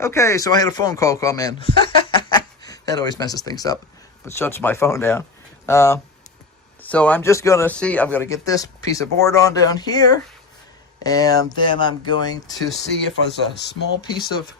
Okay, so I had a phone call come in. That always messes things up, but shuts my phone down. So I'm just going to see, I'm going to get this piece of board on down here, and then I'm going to see if there's a small piece of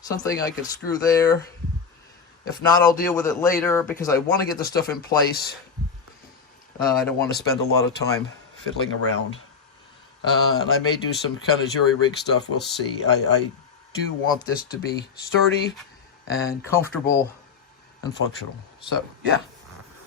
something I can screw there. If not, I'll deal with it later because I want to get the stuff in place. I don't want to spend a lot of time fiddling around. And I may do some kind of jury rig stuff. We'll see. I do want this to be sturdy and comfortable and functional. So yeah,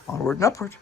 onward and upward.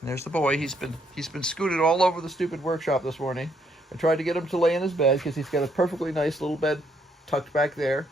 And there's the boy. He's been scooted all over the stupid workshop this morning. I tried to get him to lay in his bed because he's got a perfectly nice little bed tucked back there.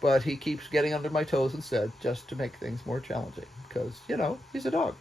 But he keeps getting under my toes instead, just to make things more challenging. Because, you know, he's a dog.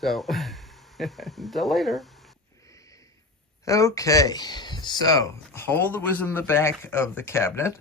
So, until later. Okay, so the hole that was in the back of the cabinet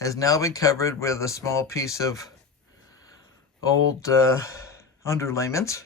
has now been covered with a small piece of old underlayment.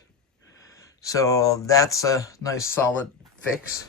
So that's a nice solid fix.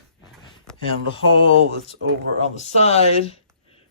And the hole that's over on the side,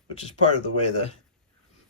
which is part of the way the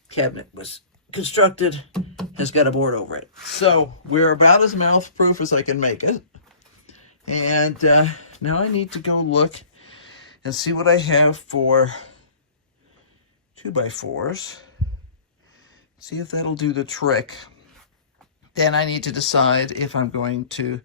cabinet was constructed, has got a board over it. So we're about as mouth-proof as I can make it. And now I need to go look and see what I have for 2x4s. See if that'll do the trick. Then I need to decide if I'm going to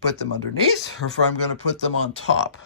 put them underneath or if I'm going to put them on top.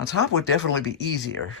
On top would definitely be easier.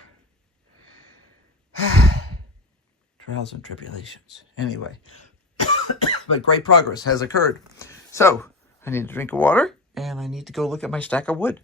Trials and tribulations. Anyway, but great progress has occurred. So I need a drink of water and I need to go look at my stack of wood.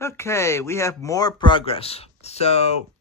Okay, we have more progress. So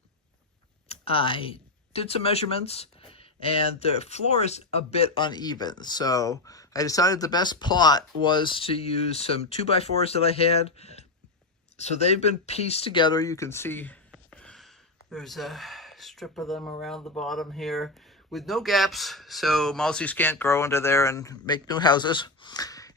I did some measurements and the floor is a bit uneven. So I decided the best plot was to use some 2x4s that I had. So they've been pieced together. You can see there's a strip of them around the bottom here with no gaps, so mousies can't grow into there and make new houses.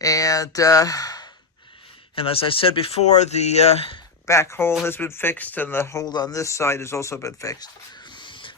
And as I said before, the back hole has been fixed and the hole on this side has also been fixed.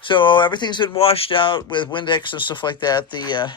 So everything's been washed out with Windex and stuff like that. The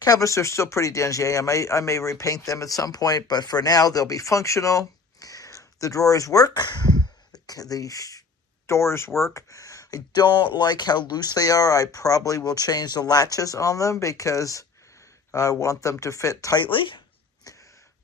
cabinets are still pretty dingy. I may repaint them at some point, but for now they'll be functional. The drawers work. The doors work. I don't like how loose they are. I probably will change the latches on them because I want them to fit tightly.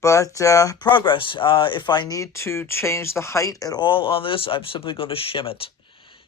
But progress. If I need to change the height at all on this, I'm simply going to shim it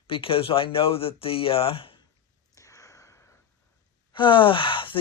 because I know that the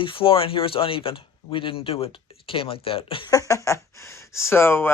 floor in here is uneven. We didn't do it. It came like that. So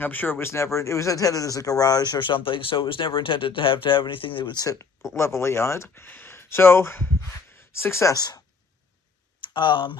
I'm sure it was intended as a garage or something, so it was never intended to have anything that would sit levelly on it. So, success. I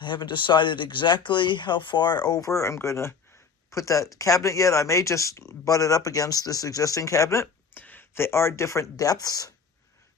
haven't decided exactly how far over I'm going to put that cabinet yet. I may just butt it up against this existing cabinet. They are different depths,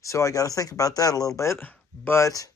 so I got to think about that a little bit. But,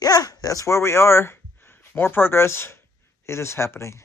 yeah, that's where we are. More progress. It is happening.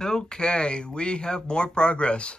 Okay, we have more progress.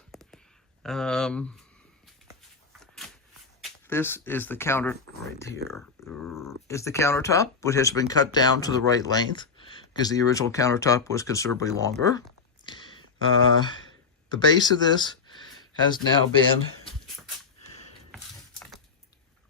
This is the counter right here. Is the countertop, which has been cut down to the right length because the original countertop was considerably longer. The base of this has now been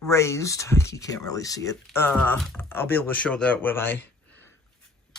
raised. You can't really see it. I'll be able to show that when I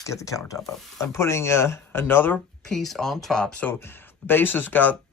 get the countertop up. I'm putting another piece on top. So the base has got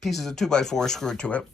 pieces of 2x4 screwed to it.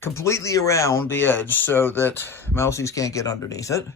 Completely around the edge so that mousies can't get underneath it.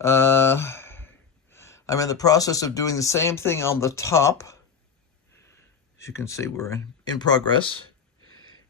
I'm in the process of doing the same thing on the top. As you can see, we're in progress.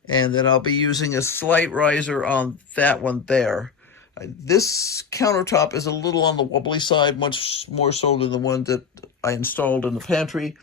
And then I'll be using a slight riser on that one there. This countertop is a little on the wobbly side, much more so than the one that I installed in the pantry.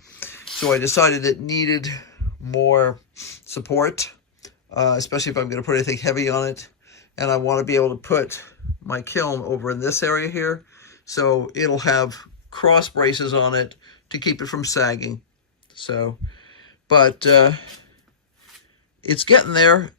So I decided it needed more support, especially if I'm going to put anything heavy on it. And I want to be able to put my kiln over in this area here. So it'll have cross braces on it to keep it from sagging. So, but it's getting there.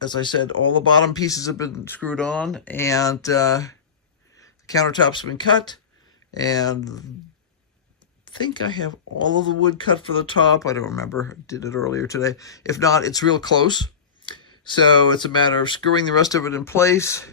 As I said, all the bottom pieces have been screwed on, and the countertops have been cut, and I think I have all of the wood cut for the top. I don't remember. I did it earlier today. If not, it's real close. So it's a matter of screwing the rest of it in place,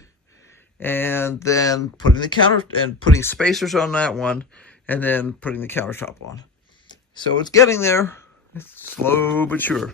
and then putting the counter and putting spacers on that one, and then putting the countertop on. So it's getting there. It's slow but sure.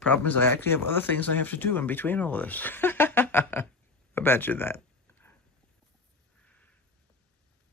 Problem is I actually have other things I have to do in between all of this. Imagine that.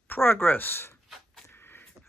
Progress.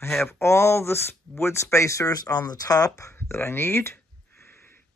I have all the wood spacers on the top that I need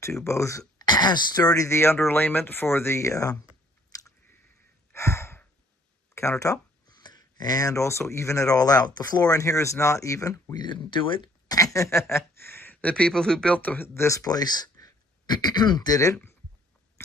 to both sturdy the underlayment for the countertop and also even it all out. The floor in here is not even. We didn't do it. The people who built this place did it.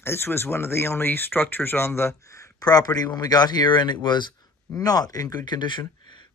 This was one of the only structures on the property when we got here, and it was not in good condition.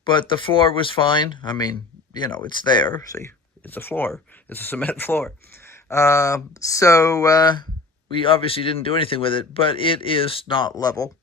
But the floor was fine. I mean, you know, it's there. See, it's a floor. It's a cement floor. So we obviously didn't do anything with it, but it is not level,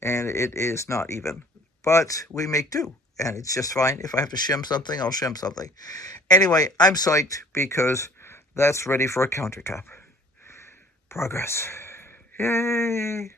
and it is not even. But we make do, and it's just fine. If I have to shim something, I'll shim something. Anyway, I'm psyched because that's ready for a countertop. Progress. Yay!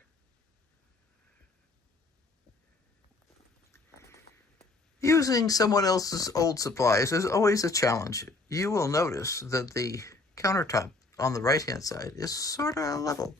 Using someone else's old supplies is always a challenge. You will notice that the countertop on the right-hand side is sort of level,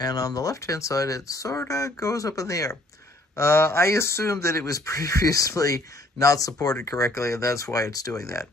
and on the left-hand side it sort of goes up in the air. I assumed that it was previously not supported correctly, and that's why it's doing that.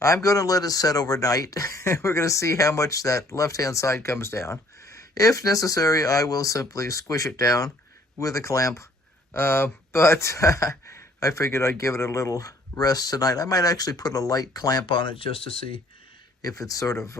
I'm going to let it set overnight. We're going to see how much that left-hand side comes down. If necessary, I will simply squish it down with a clamp. But I figured I'd give it a little rest tonight. I might actually put a light clamp on it just to see if it sort of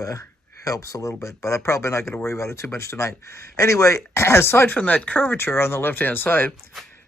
helps a little bit. But I'm probably not going to worry about it too much tonight. Anyway, aside from that curvature on the left-hand side,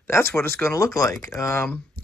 that's what it's going to look like.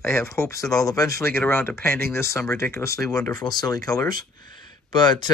I have hopes that I'll eventually get around to painting this some ridiculously wonderful, silly colors. But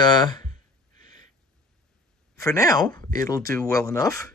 for now, it'll do well enough.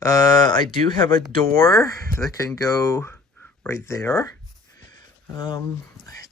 I do have a door that can go right there. I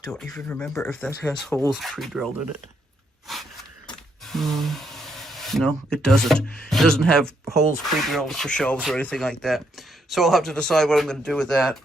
don't even remember if that has holes pre-drilled in it. No, it doesn't. It doesn't have holes pre-drilled for shelves or anything like that. So I'll have to decide what I'm going to do with that.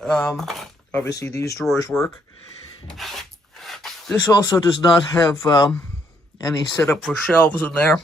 Obviously, these drawers work. This also does not have any setup for shelves in there.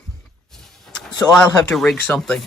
So I'll have to rig something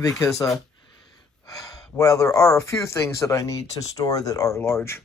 because while there are a few things that I need to store that are large,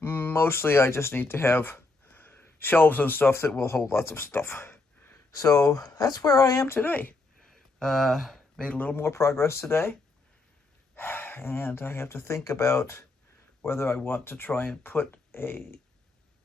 mostly I just need to have shelves and stuff that will hold lots of stuff. So that's where I am today. Made a little more progress today. And I have to think about whether I want to try and put a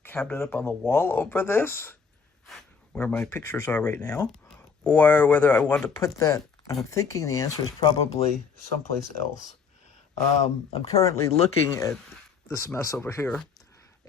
cabinet up on the wall over this, where my pictures are right now, or whether I want to put that, and I'm thinking the answer is probably someplace else. I'm currently looking at this mess over here,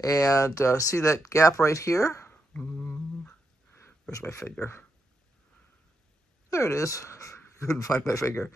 and see that gap right here? Where's my finger? There it is. Couldn't find my finger.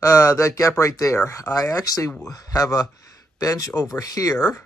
That gap right there. I actually have a bench over here,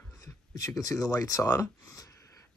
which you can see the lights on,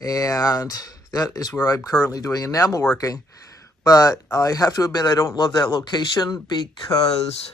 and that is where I'm currently doing enamel working. But I have to admit I don't love that location because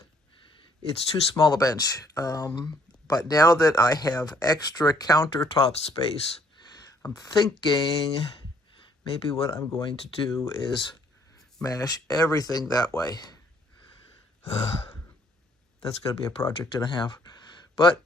it's too small a bench. But now that I have extra countertop space, I'm thinking maybe what I'm going to do is mash everything that way. That's going to be a project and a half. But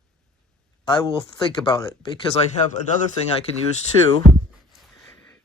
I will think about it because I have another thing I can use too,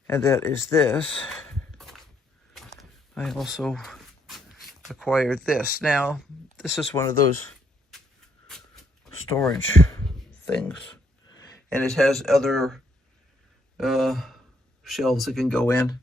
and that is this. I also acquired this. Now, this is one of those storage things, and it has other shelves that can go in.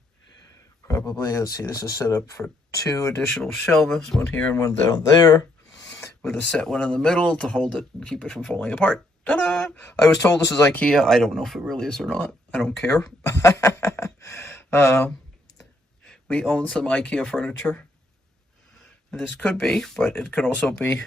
Probably, let's see, this is set up for 2 additional shelves, one here and one down there, with a set one in the middle to hold it and keep it from falling apart. Ta-da! I was told this is IKEA. I don't know if it really is or not. I don't care. We own some IKEA furniture. This could be, but it could also be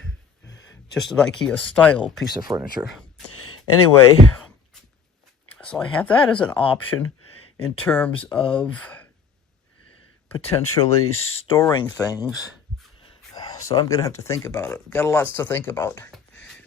just an IKEA style piece of furniture. Anyway, so I have that as an option in terms of potentially storing things. So I'm going to have to think about it. Got a lot to think about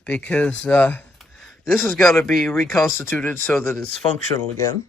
because this has got to be reconstituted so that it's functional again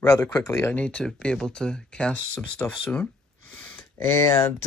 rather quickly. I need to be able to cast some stuff soon. And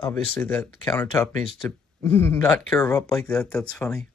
obviously that countertop needs to not curve up like that. That's funny.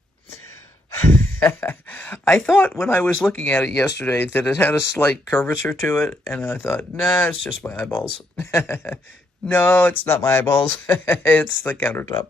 I thought when I was looking at it yesterday that it had a slight curvature to it, and I thought, nah, it's just my eyeballs. No, it's not my eyeballs. It's the countertop.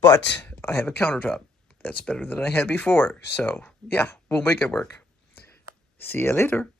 But I have a countertop. That's better than I had before. So, yeah, we'll make it work. See you later.